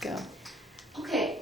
Go. Okay,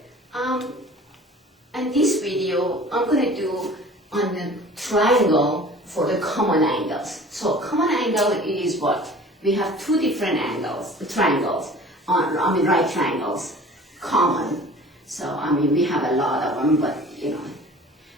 in this video, I'm going to do on the triangle for the common angles. So common angle is what? We have two different angles, triangles, right triangles, common. So, we have a lot of them, but,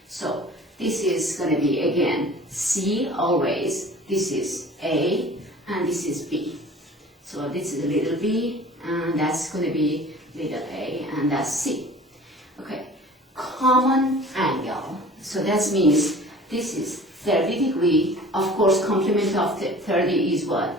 So, this is going to be, again, C always. This is A, and this is B. So, this is a little b, and that's going to be little a, and that's C. Okay, common angle. So, that means this is 30 degree. Of course, complement of 30 is what?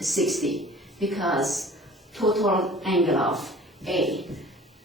60. Because total angle of A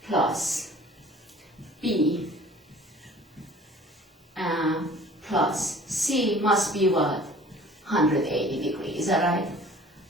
plus B plus C must be what? 180 degrees, is that right?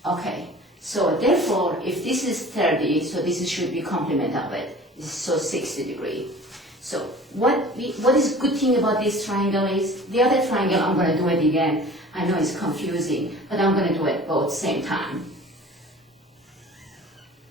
Okay, so therefore, if this is 30, so this should be complement of it, so 60 degree. So what is good thing about this triangle is, the other triangle, I'm going to do it again. I know it's confusing, but I'm going to do it both same time.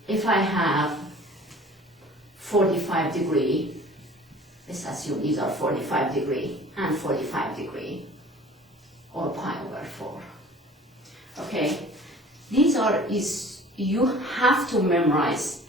If I have 45 degree, let's assume these are 45 degree and 45 degree, or pi over 4. Okay, these are, you have to memorize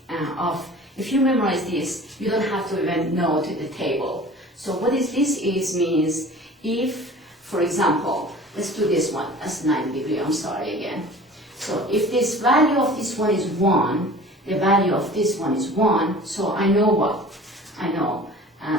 if you memorize this, you don't have to even know to the table. So what is this is means if, for example, let's do this one, that's 90 degree, I'm sorry again. So if this value of this one is 1, the value of this one is 1, so I know what? I know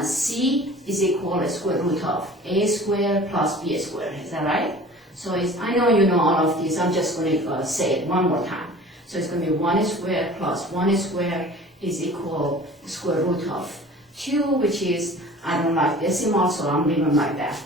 C is equal to square root of A squared plus B squared, is that right? So I know you know all of these, I'm just going to say it one more time. So it's going to be 1 squared plus 1 squared is equal to square root of 2, which is, I don't like decimal, so I'm leaving like that.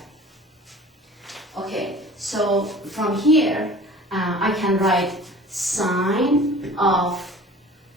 Okay, so from here, I can write sine of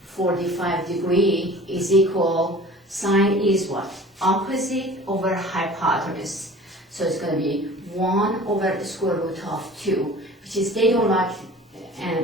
45 degree is equal, sine is what? Opposite over hypotenuse. So it's going to be 1 over the square root of 2, which is they don't like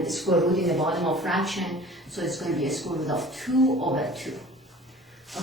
the square root in the bottom of fraction, so it's going to be a square root of 2 over 2.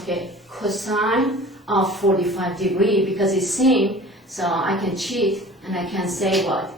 Okay, cosine of 45 degree, because it's same, so I can cheat and I can say what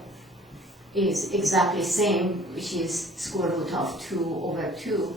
is exactly same, which is square root of 2 over 2.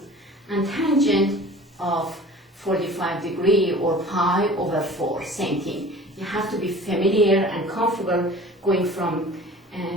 And tangent of 45 degree or pi over 4, same thing. You have to be familiar and comfortable going from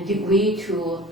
degree to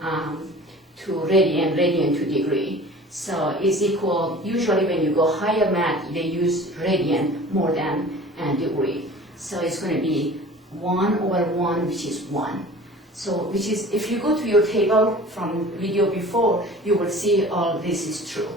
radian to degree. So it's equal, usually when you go higher math, they use radian more than degree. So it's going to be 1 over 1, which is 1. So, which is, if you go to your table from video before, you will see all this is true.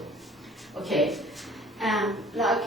Okay, like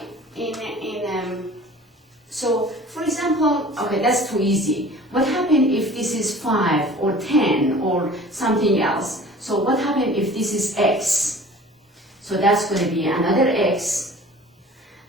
so for example, okay, that's too easy. What happens if this is 5 or 10 or something else? So what happens if this is x? So that's going to be another x,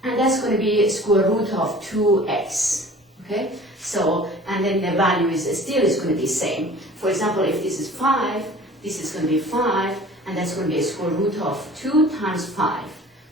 and that's going to be square root of 2x. Okay, so, and then the value is still going to be same. For example, if this is 5, this is going to be 5, and that's going to be a square root of 2 times 5.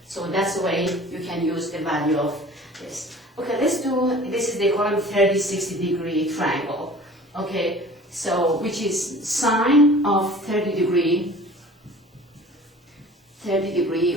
So that's the way you can use the value of this. Okay, let's do, this is, they call them 30-60 degree triangle. Okay, so which is sine of 30 degree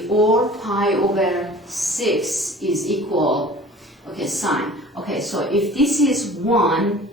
or pi over 6 is equal, okay, sine. Okay, so if this is 1,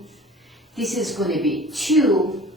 this is going to be 2,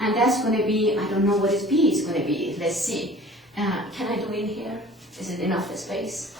and that's going to be, I don't know what is b is going to be. Let's see. Can I do it here? Is it enough space?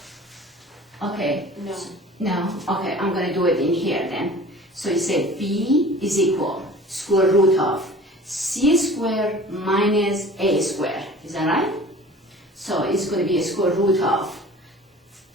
Okay. No. No? Okay, I'm going to do it in here then. So you say b is equal square root of c squared minus a squared. Is that right? So it's going to be a square root of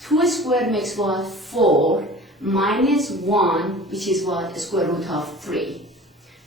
2 squared makes what? 4 minus 1, which is what? A square root of 3.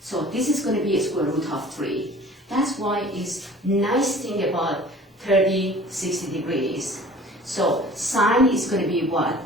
So this is going to be a square root of 3. That's why it's nice thing about 30-60 degrees. So sine is going to be what?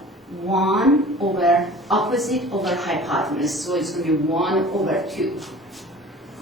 1 over opposite over hypotenuse. So it's going to be 1 over 2.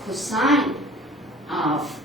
Cosine of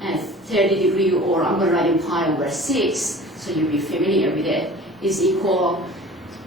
30 degree, or I'm going to write in pi over 6. so you'll be familiar with it, is equal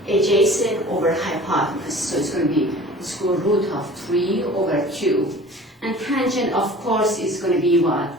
adjacent over hypotenuse. So it's going to be square root of 3 over 2. And tangent, of course, is going to be what?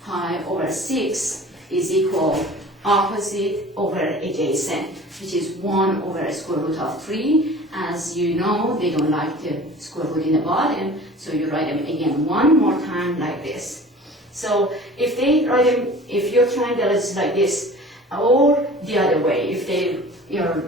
Pi over 6 is equal opposite over adjacent, which is 1 over square root of 3. As you know, they don't like the square root in the bottom, so you write them again one more time like this. So if they write them, if your triangle is like this, or the other way, if they,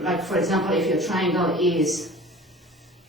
like for example, if your triangle is,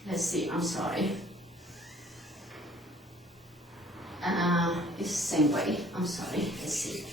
let's see, I'm sorry, it's the same way, I'm sorry, let's see,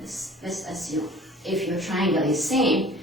let's assume, if your triangle is same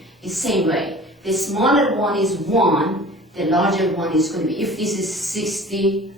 way, the smaller one is 1, the larger one is going to be, if this is 60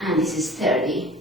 and this is 30,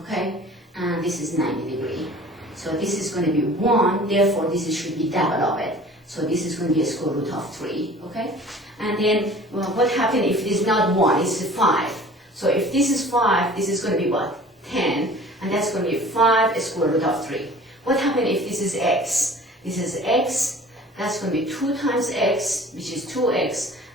okay, and this is 90 degrees. So this is going to be 1, therefore this should be double of it. So this is going to be a square root of 3, okay? And then, well, what happens if it is not 1, it's 5. So if this is 5, this is going to be what? 10, and that's going to be 5 square root of 3. What happens if this is x? This is x, that's going to be 2 times x, which is 2x,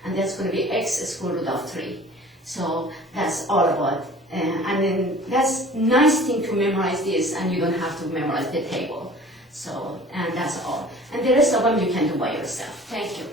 and that's going to be x square root of 3. So that's all about, and then that's nice thing to memorize this, and you don't have to memorize the table. So, and that's all. And the rest of them you can do by yourself. Thank you.